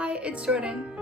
Hi, it's Jordan.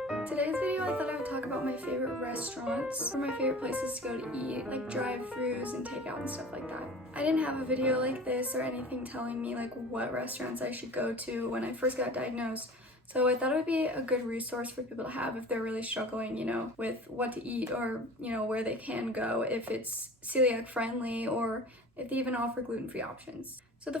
Today's video I thought I would talk about my favorite restaurants or my favorite places to go to eat, like drive-thrus and takeout and stuff like that. I didn't have a video like this or anything telling me like what restaurants I should go to when I first got diagnosed. So I thought it would be a good resource for people to have if they're really struggling, with what to eat or, where they can go if it's celiac friendly or if they even offer gluten-free options. So the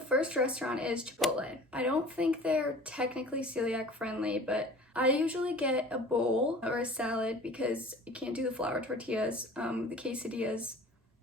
first restaurant is Chipotle. I don't think they're technically celiac friendly, but I usually get a bowl or a salad because you can't do the flour tortillas, the quesadillas,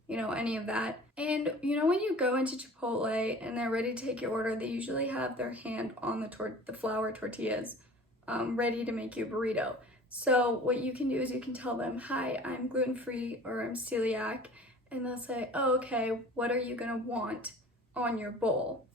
any of that. And when you go into Chipotle and they're ready to take your order, they usually have their hand on the flour tortillas, ready to make you a burrito. So what you can do is you can tell them, hi, I'm gluten-free or I'm celiac, and they'll say, oh, okay, what are you gonna want on your bowl?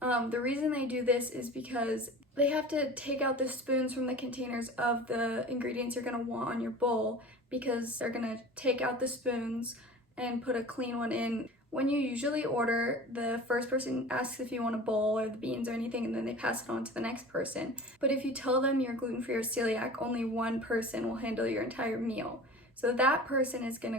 The reason they do this is because they have to take out the spoons from the containers of the ingredients you're gonna want on your bowl, because they're gonna take out the spoons and put a clean one in. When you usually order, the first person asks if you want a bowl or the beans or anything, and then they pass it on to the next person. But if you tell them you're gluten-free or celiac, only one person will handle your entire meal. So that person is gonna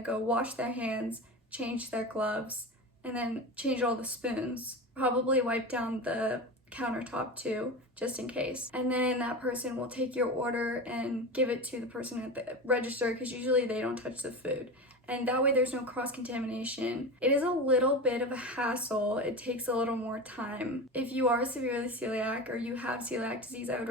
go wash their hands, change their gloves, and then change all the spoons. Probably wipe down the countertop too, just in case. And then that person will take your order and give it to the person at the register, because usually they don't touch the food. And that way there's no cross-contamination. It is a little bit of a hassle. It takes a little more time. If you are severely celiac or you have celiac disease, I would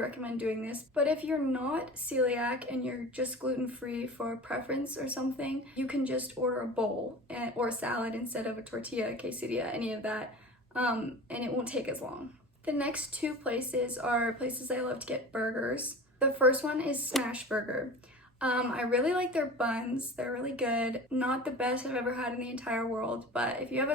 recommend doing this. But if you're not celiac and you're just gluten-free for preference or something, you can just order a bowl or a salad instead of a tortilla, quesadilla, any of that, and it won't take as long. The next two places are places I love to get burgers. The first one is Smashburger. I really like their buns. They're really good. Not the best I've ever had in the entire world, but if you have a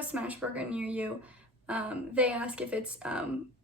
Smashburger near you, they ask if it's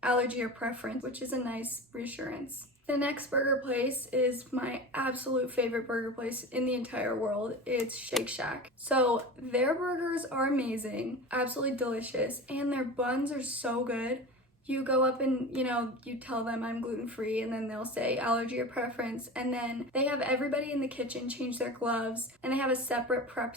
allergy or preference, which is a nice reassurance. The next burger place is my absolute favorite burger place in the entire world. It's Shake Shack. So their burgers are amazing, absolutely delicious, and their buns are so good. You go up and, you tell them I'm gluten-free, and then they'll say allergy or preference, and then they have everybody in the kitchen change their gloves, and they have a separate prep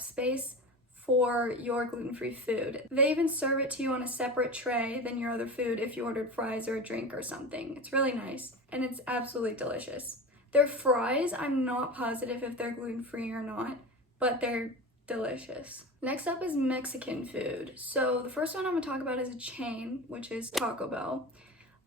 space for your gluten-free food. They even serve it to you on a separate tray than your other food if you ordered fries or a drink or something. It's really nice, and it's absolutely delicious. Their fries, I'm not positive if they're gluten-free or not, but they're delicious. Next up is Mexican food. So the first one I'm gonna talk about is a chain, which is Taco Bell.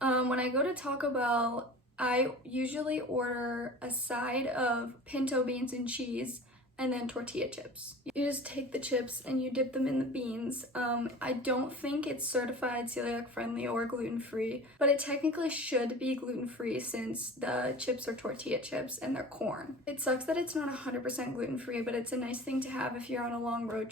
When I go to Taco Bell, I usually order a side of pinto beans and cheese and then tortilla chips. You just take the chips and you dip them in the beans. I don't think it's certified celiac friendly or gluten-free, but it technically should be gluten-free since the chips are tortilla chips and they're corn. It sucks that it's not 100% gluten-free, but it's a nice thing to have if you're on a long road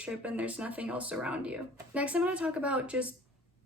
trip and there's nothing else around you. Next, I'm gonna talk about just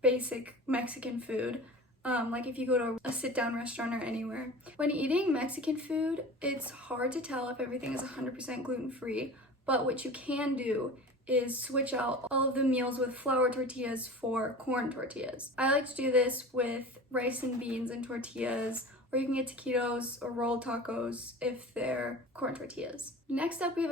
basic Mexican food. Like if you go to a sit-down restaurant or anywhere. When eating Mexican food, it's hard to tell if everything is 100% gluten-free, but what you can do is switch out all of the meals with flour tortillas for corn tortillas. I like to do this with rice and beans and tortillas, or you can get taquitos or rolled tacos if they're corn tortillas. Next up, we have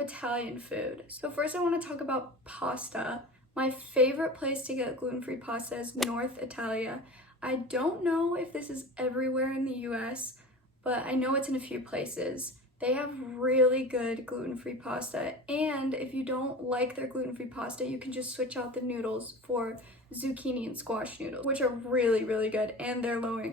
Italian food. So first I want to talk about pasta. My favorite place to get gluten-free pasta is North Italia. I don't know if this is everywhere in the US, but I know it's in a few places. They have really good gluten-free pasta, and if you don't like their gluten-free pasta, you can just switch out the noodles for zucchini and squash noodles, which are really, really good, and they're low in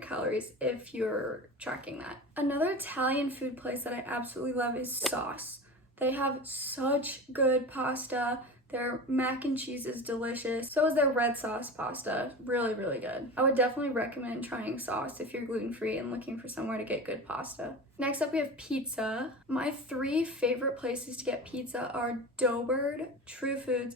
calories if you're tracking that. Another Italian food place that I absolutely love is Sauce. They have such good pasta. Their mac and cheese is delicious. So is their red sauce pasta. Really, really good. I would definitely recommend trying Sauce if you're gluten-free and looking for somewhere to get good pasta. Next up, we have pizza. My three favorite places to get pizza are Doughbird, True Foods,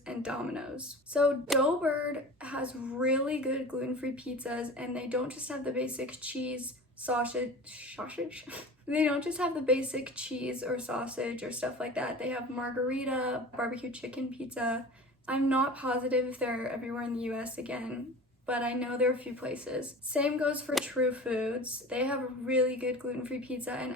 and Domino's. So Doughbird has really good gluten-free pizzas, and they don't just have the basic cheese, sausage? They don't just have the basic cheese or sausage or stuff like that. They have margarita, barbecue chicken pizza. I'm not positive if they're everywhere in the US again. but I know there are a few places. Same goes for True Foods. They have a really good gluten-free pizza, and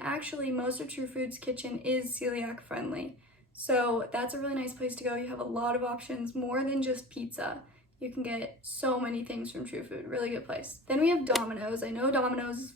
actually most of True Foods' kitchen is celiac friendly. So that's a really nice place to go. You have a lot of options, more than just pizza. You can get so many things from True Food, really good place. Then we have Domino's. I know Domino's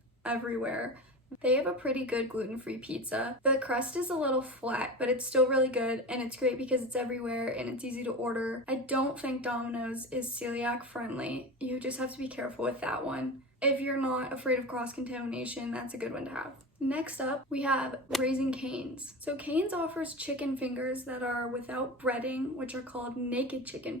everywhere. They have a pretty good gluten-free pizza. The crust is a little flat, but it's still really good, and it's great because it's everywhere and it's easy to order. I don't think Domino's is celiac friendly. You just have to be careful with that one. If you're not afraid of cross-contamination, that's a good one to have. Next up, we have Raising Cane's. So Cane's offers chicken fingers that are without breading, which are called naked chicken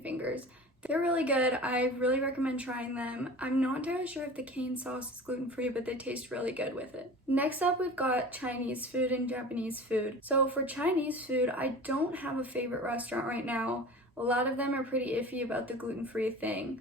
fingers. They're really good. I really recommend trying them. I'm not entirely sure if the cane sauce is gluten-free, but they taste really good with it. Next up, we've got Chinese food and Japanese food. So for Chinese food, I don't have a favorite restaurant right now. A lot of them are pretty iffy about the gluten-free thing.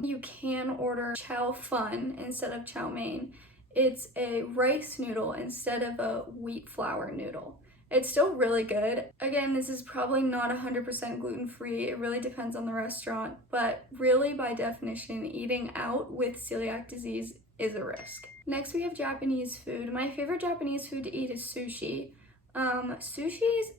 You can order chow fun instead of chow mein. It's a rice noodle instead of a wheat flour noodle. It's still really good. Again, this is probably not 100% gluten-free. It really depends on the restaurant, but really by definition, eating out with celiac disease is a risk. Next, we have Japanese food. My favorite Japanese food to eat is sushi. Sushi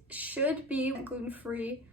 should be gluten-free.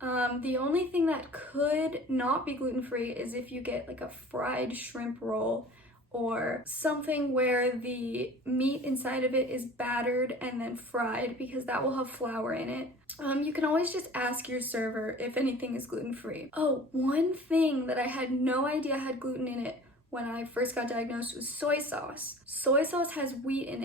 The only thing that could not be gluten-free is if you get like a fried shrimp roll or something where the meat inside of it is battered and then fried, because that will have flour in it. You can always just ask your server if anything is gluten-free. Oh, one thing that I had no idea had gluten in it when I first got diagnosed was soy sauce. Soy sauce has wheat in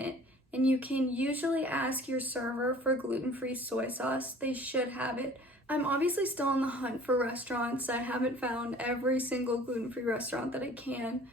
it, and you can usually ask your server for gluten-free soy sauce. They should have it. I'm obviously still on the hunt for restaurants. I haven't found every single gluten-free restaurant that I can,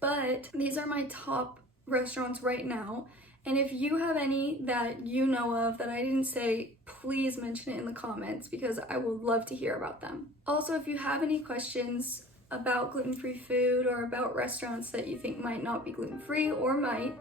but these are my top restaurants right now. And if you have any that you know of that I didn't say, please mention it in the comments because I would love to hear about them. Also, if you have any questions about gluten-free food or about restaurants that you think might not be gluten-free or might,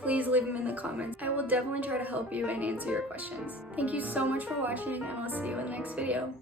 please leave them in the comments. I will definitely try to help you and answer your questions. Thank you so much for watching, and I'll see you in the next video.